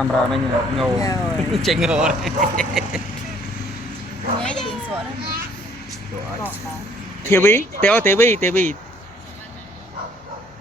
camera này ngầu chạy ngầu TV TV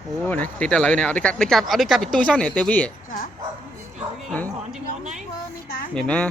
ô này tí trả lời này ở đây cặp tôi sao này TV ấy nhìn nè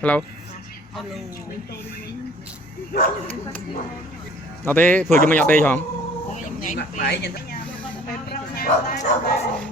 hello nó thế vừa cho mình nhập đây không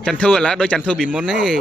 chăn thưa là đôi chăn thưa bị môn ấy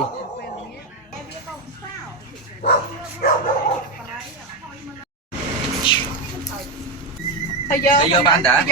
Bây giờ bán đã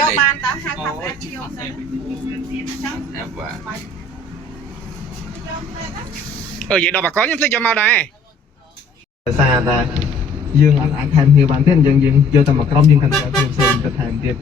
hai phòng em chiều vậy đâu bà có nhắm thấy cho mau đây xa ra dương anh tham nhiều bản tin dương vô tầm một công dương thành phố thường xuyên thực hành việc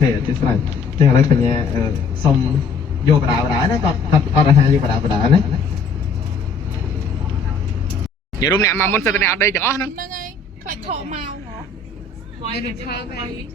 thể ở trên này trên ở đây phải nhà xong vô và đảo đấy có ra hai vô và đảo đấy vậy lúc này mà muốn sao ở đây chẳng có nữa phải thọ màu hả ngoài được thơ vậy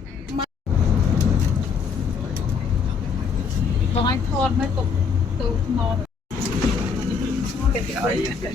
còn anh thon mới tục ngon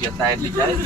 giờ tay thì đấy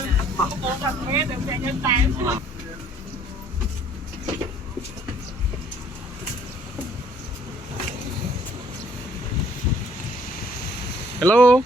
hello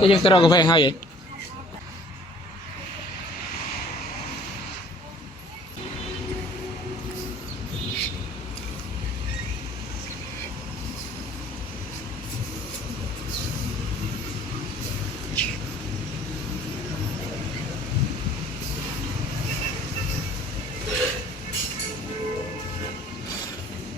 cái dân tao có về hay vậy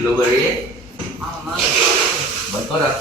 blueberry ấy vẫn có đâu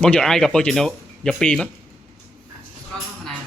bây giờ ai gặp tôi chỉ đâu giờ pi mất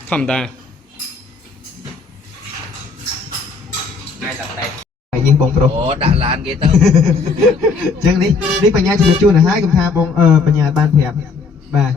thầm ta nhưng bông pro ủa đã lan kia tới chân đi bà nhà chỉ chua là hai cầm tha bông bà nhà ban thẹp bà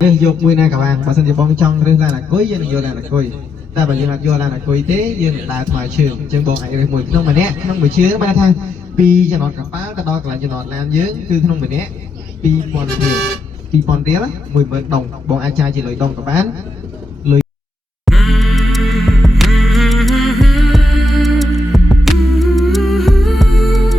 đây vô mùi này các bạn bà xin cho bông trong riêng ra là cối dân vô là cối ta bà dân là vô là cối tế dân ta thoại trường chân bông này mùi không mà nè không mùi chứa ba tha pi cho nó cặp phá cái đo lại cho nó làm dưới cứ không mùi nè pi pon tía mùi mượn đồng bông ai trai chỉ lời đồng các bạn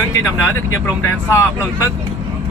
dương trên đồng nở thì cái bông đen so lần tức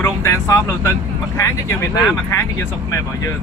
bông đen so lần tức mà kháng cái dương Việt Nam mà kháng cái dương sọc mềm vào dương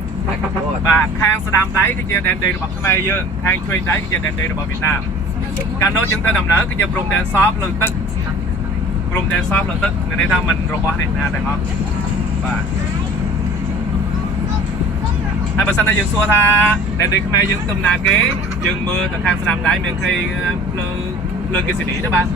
và khang sa đam đáy cái dương đen đi được Khmer dương khang chuyên đáy cái dương đen đi được Việt Nam càng nói chúng ta đồng nở cái dương bông đen so lần tức bông đen so lần tức người này thằng mình robot này nè không và hai bữa sau này dương xua tha đen đi Khmer dương tôm nà kế dương mưa từ khang sa đam đáy miền khi lơ kia xỉ ní đó bạn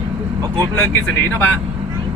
một cột lên kia xử lý nó bạn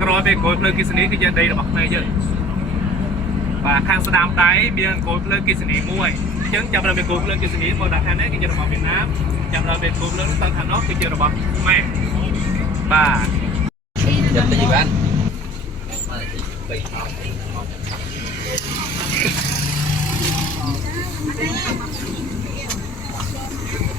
rồi về cột lên kia xử lý cái dân đây là bọc này chứ và khang sa đam đáy biên cột lên kia xử lý muối chứng chậm là về cột lên kia xử lý một đặt hàng đấy cái dân là bọc Việt Nam chậm là về cột lên tân thành nó cái dân là bọc mẹ và dân cái gì bạn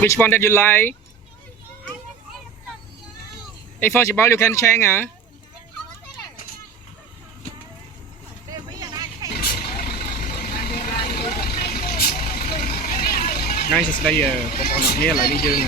Which one that you like? Hey, first of all, you can change, huh? Ngay sau đây còn còn nghe lại đi dương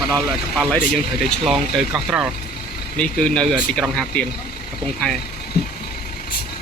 mà đó là các bạn lấy để dương thời để chlong từ cọt trò đi cứ nơi tì trong hạt tiền và bông phai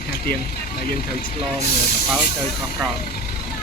hạt tiền là dương thời chlong các bạn từ cọt trò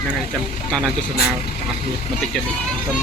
nên ngày chăm ta đang tu nào chẳng hạn như mình tự chân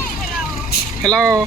hello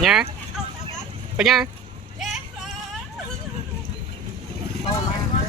nhaไปnha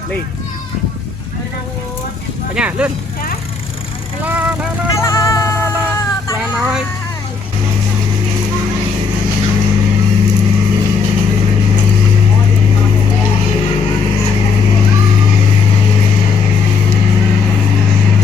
điไปnha lên hello là nói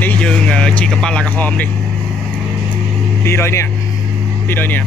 đi dương chỉ cặp ba là cái hòm đi đi rồi nè đi rồi nè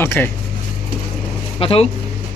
ok mà thu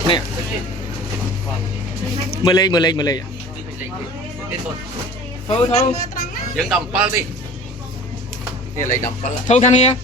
nè mười lên thu Dân đồng bal đi. Nè lấy đồng bal. thu come here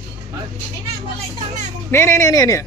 nè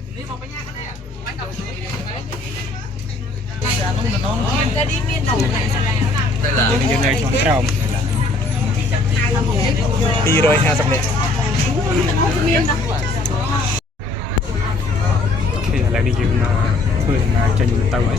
Đây là đi dương này chọn trồng đi rồi ha sầm nè thì lại đi dương phương cho những tàu ấy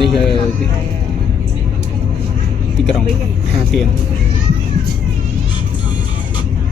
นี่ที่กระรองหาเตียง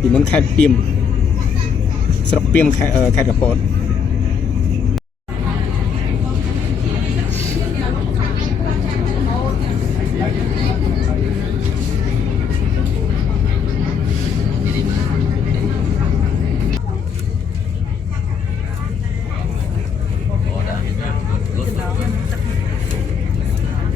ที่มันแค่เปียมสระเปียมแค่กระปอด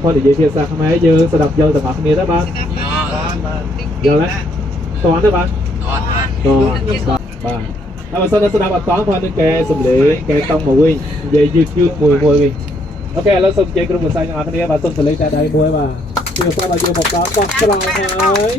พอเดี๋ยวเพียรษาทำไมเยอะสดับเยอะแต่หมาคนนี้ได้บ้างเยอะแล้วตอนได้บ้างตอนบ้างแล้วมาสนับสนุนตอนพอนึกแกสมเลแกต้องมาวิ่งยืดมวยวิ่งโอเคแล้วสมเจกรุงมือใส่หมาคนนี้มาสมเลแต่ใดมวยมาเดี๋ยวพอเราโยมบอกตอนบอกกลางหาย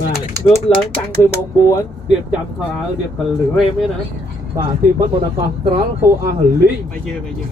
มารวมหลังตั้งคือมองบวนเรียบจำเขาเรียบกันหรือเรียบเนี่ยนะป่าที่มัดบนอากาศตรอลโฮอาหลีไปเยอะ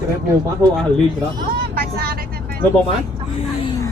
จะได้โมมัดโฮอาหลีแล้ว ไปซาได้แต่ไป เราบอกมั้ย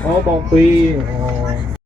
อ๋อบอกปีอ๋อ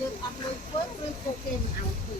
យើងអត់លុយធ្វើឬពួកគេមិនឲ្យធ្វើ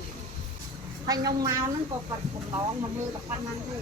ហើយខ្ញុំមកហ្នឹងក៏គាត់កំឡងមកមើលតែប៉ុណ្ណឹងទេ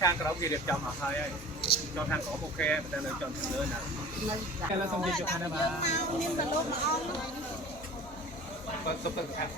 ខាងក្រៅគេរៀបចំមកហើយចង់ខាងក្រៅអូខេតែនៅចំខាងលើណា នៅចា គេឡើងសុំយកខាងណាបាទ មានតែលោកល្អណាស់ បាទសុំទៅខាង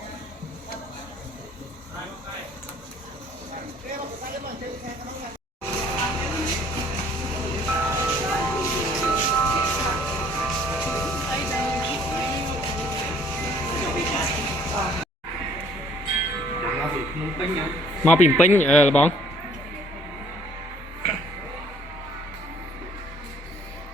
មកពីពេញបង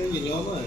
chơi gì nhóm rồi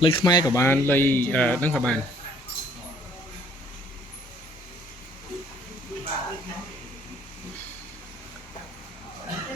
លេខខ្មែរក៏បានលេខហ្នឹងក៏បាន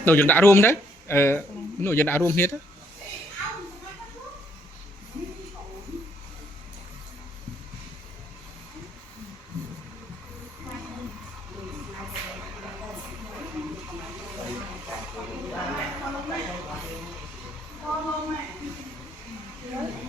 ដូចយើងដាក់រួមទៅនោះយើងដាក់រួមគ្នាទៅ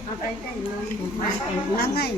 អត់អីទេលុយបានអីហ្នឹងហើយ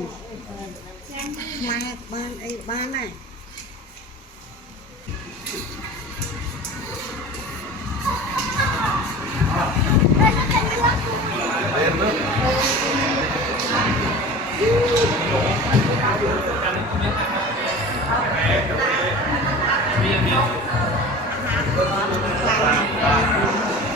ម៉ែបានអីបានហើយ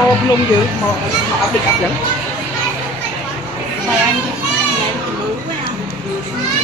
មកលំយើងមកអត់តិចអត់ចឹង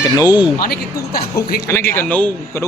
កណូអានេះគេគូតៅអានេះគេកណូ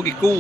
គេគូ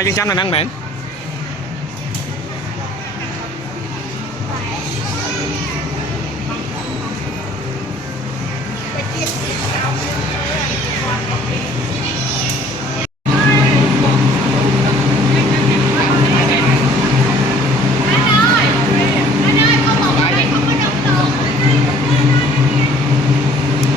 nay dân chăm là năng mến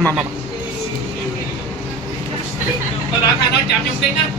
mà tôi đã thay nói chạm trong tiếng á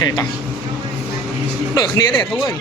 ok tao được nghĩa để thôi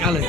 เอาเลย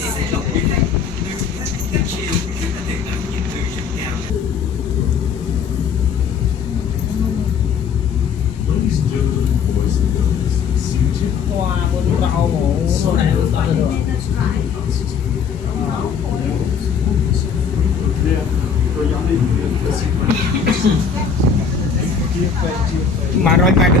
mà rồi mai được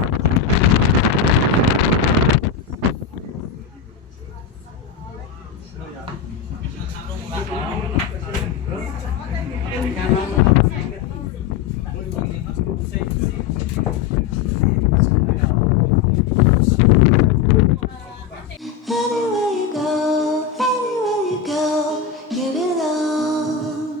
Anywhere you go, you belong.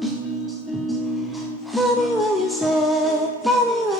Anywhere you say, anywhere.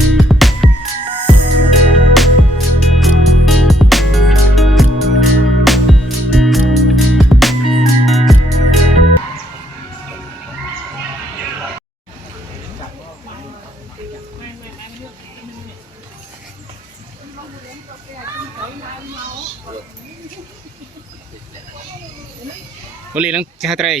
Beli nang cah tray.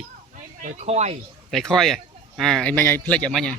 Để khoai Tay khoi à. Anh mấy ngày plek mà nha.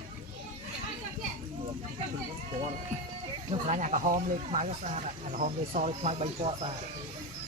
nhưng khá nhà cả hôm lên máy có xa cả hôm lên so lên máy bay qua xa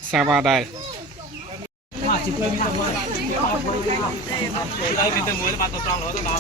Sa va đây. mà chỉ quên không thôi đây mình từ muối là bạn tổ tròn nữa đó.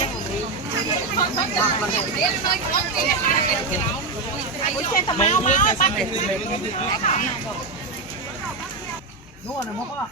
đúng rồi nó có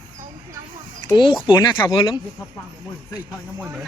Ủa, bữa nay thảo hơn lắm. việc thập bằng mùi xây thôi nó mùi nữa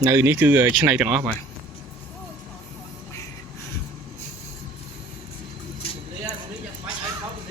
Nơi ní cứ trên này đó mà.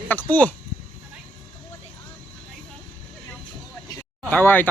Tắc pua. Tao ơi.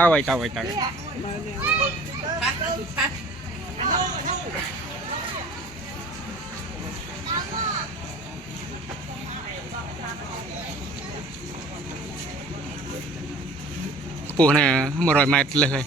Pua này 100 métเลย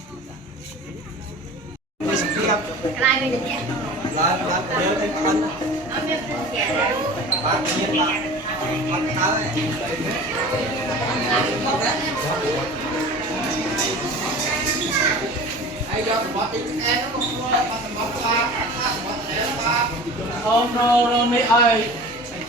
Hôm nô mấy ơi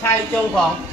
chai châu phòng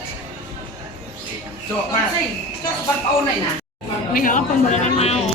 Mày hiểu không được ăn mau.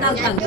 Tao cần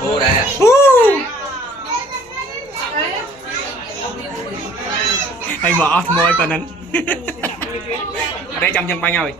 ô đây à. Hay mở môi tao nắng. Ở đây trong chân banh rồi.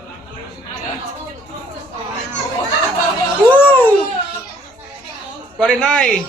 Qua đến đây.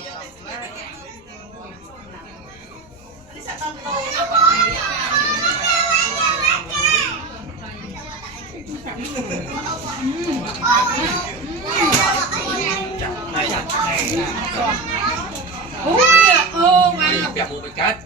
Bẹp một bịch cát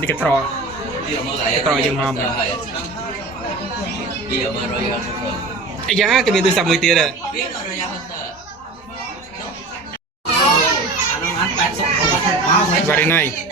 Đi cái trò. đi ở mơ này Trò dương mầm. đi ở mơ rồi Ây da, cái miếng tôi sắp 10 tiền rồi. biết rồi ra Qua đến này.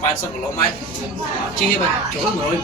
ba sốc lỗ máy chia mà chỗ ngồi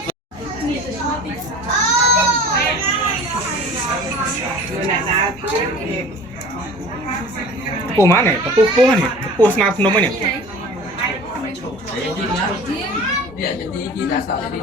Pô mana? Pô porra nih. Pô snap nomor nih. dia jadi kita salah jadi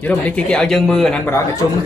Chứ đâu mà cái áo dân mưa anh bà đó cái chung.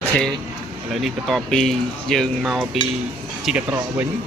Thế là đi cái to pi dương màu pi chỉ cái trọ vĩnh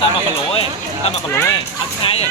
Tao mà còn lỗ ấy, ăn ngay ấy.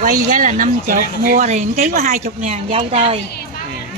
Quay giá là 50, mua thì ký có 20.000 dâu thôi.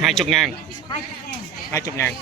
20.000. 20.000. 20.000.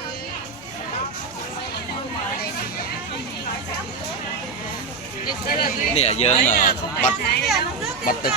này là dương bắt tới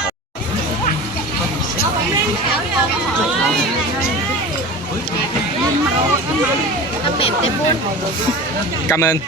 Cảm ơn.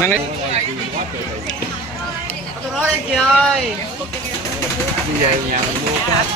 Năng ấy. Tôi nói đi chị ơi. Đi về nhà mua cái.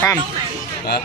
Tham. đó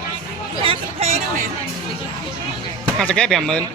Tham sẽ kép bèm ơn.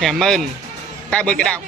Bèm ơn. Ta bơi cái đạo.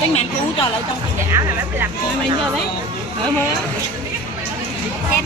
Cái mẹ cứu cho lại trong cái áo này bác làm mày nhớ đấy. Ở mưa. Xem.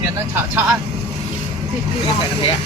chuyện nó chợ phải làm thế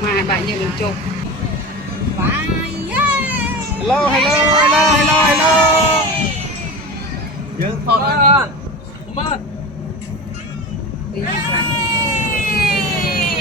Mà bạn như mình chụp. Hello. dương thôi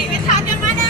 Biết sao cho má đó.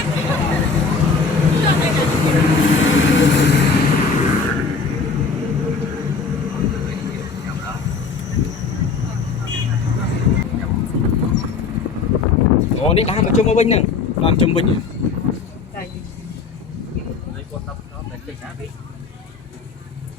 Ồ, đi làm ở trong bên nè, làm trong bên.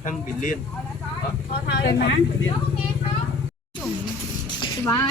Thăng Bình Liên.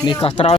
Nè có trâu.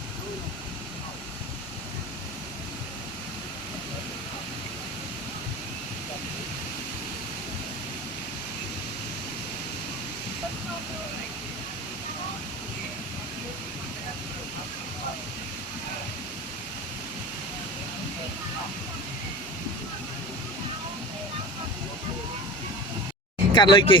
Cắt lời kì.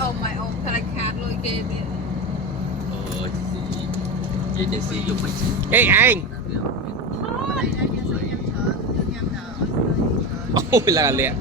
Ôm mày ôm thật là khát lôi kê kìa. Ê anh. Ôi là lẹ.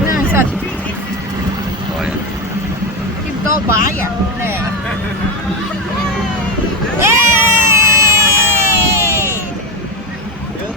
Nè sạch. Kim tô bái à? Nè.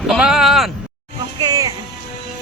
Come on. Ok ạ.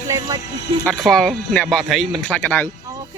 Lên mạch. Bắt khoa nè bỏ thấy mình khai cái đầu. Ok.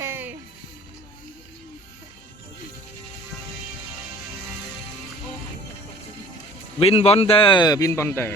Win Wonder, Win Wonder.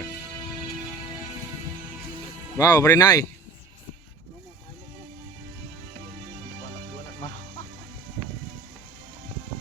Wow, very nice.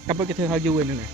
Cặp cái thơ hơi vui nữa nè.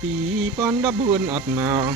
Tí con đã buồn ọt màu.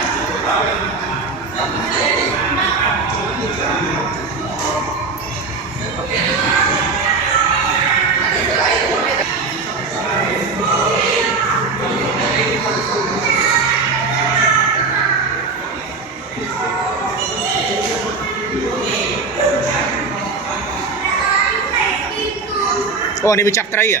Oh, ini bercak try ya?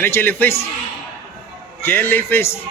Ini jellyfish. Jellyfish.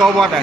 Cô bọt rồi.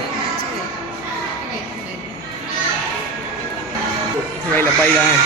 Đây là bay đây.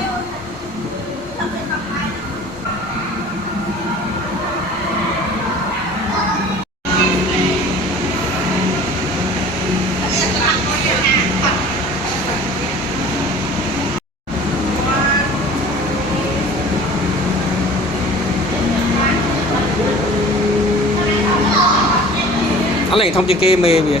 Anh thông trên kia mê vậy.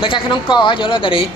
Đây cái nóng co ở chỗ đó đi.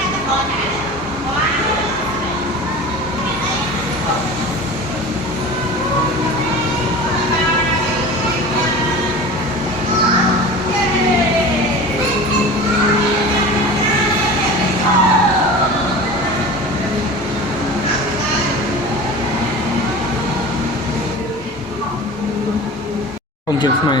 không chừng mày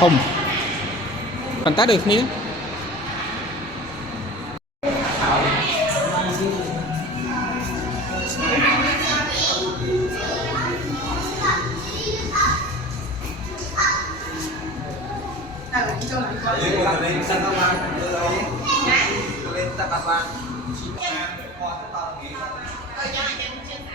không còn tá được ní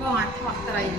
ngọt ngọt tây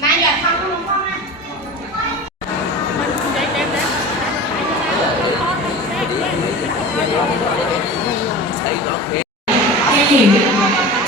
Mai giờ không không con á.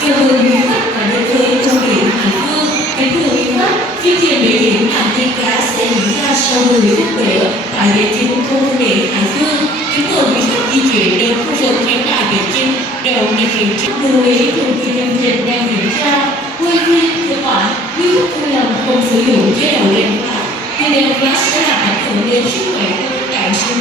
Chào mừng quý khách và đến với trong điểm Hải Dương. Kính thưa quý khách, chương trình biểu diễn hàng tiên cá sẽ diễn ra sau 10 phút nữa tại địa chính thôn Nghệ Hải Dương. Kính mời quý khách di chuyển đến khu vực khán đài địa chính đầu thực hiện chức lưu ý trong khi chương trình đang diễn ra. Quý khuyên thưa bạn, quý khách vui lòng không sử dụng chế độ đèn flash. Vì đèn flash sẽ làm ảnh hưởng đến sức khỏe của tất cả sinh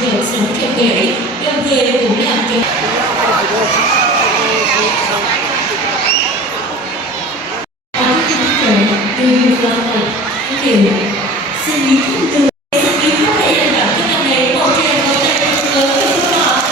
vật sống trong bể, đồng thời cũng làm cho xin ý thức từ ý thức hay là đạo cái năm này một trên một tay lớn với các bạn.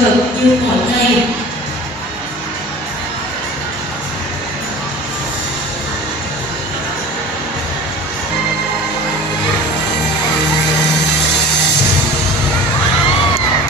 chợt như mọi ngày.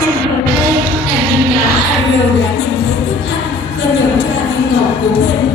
Cùng hồi đây, nàng nhìn cả Ariel đã nhìn thấy Đức Anh và nhận ra viên ngọc của mình.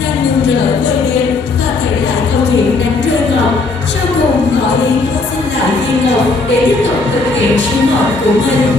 Nàng mừng rỡ bơi đến và kể lại câu chuyện đánh rơi ngọc. Sau cùng họ đi có xin lại viên ngọc để tiếp tục thực hiện sứ mệnh của mình.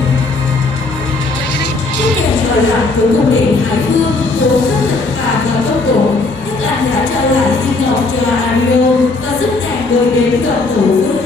Trước đèn trò lặng của cung điện Hải Vương vốn rất thực và tốt bụng, Đức Anh đã trao lại viên ngọc cho Ariel và giúp nàng bơi đến gần thủ với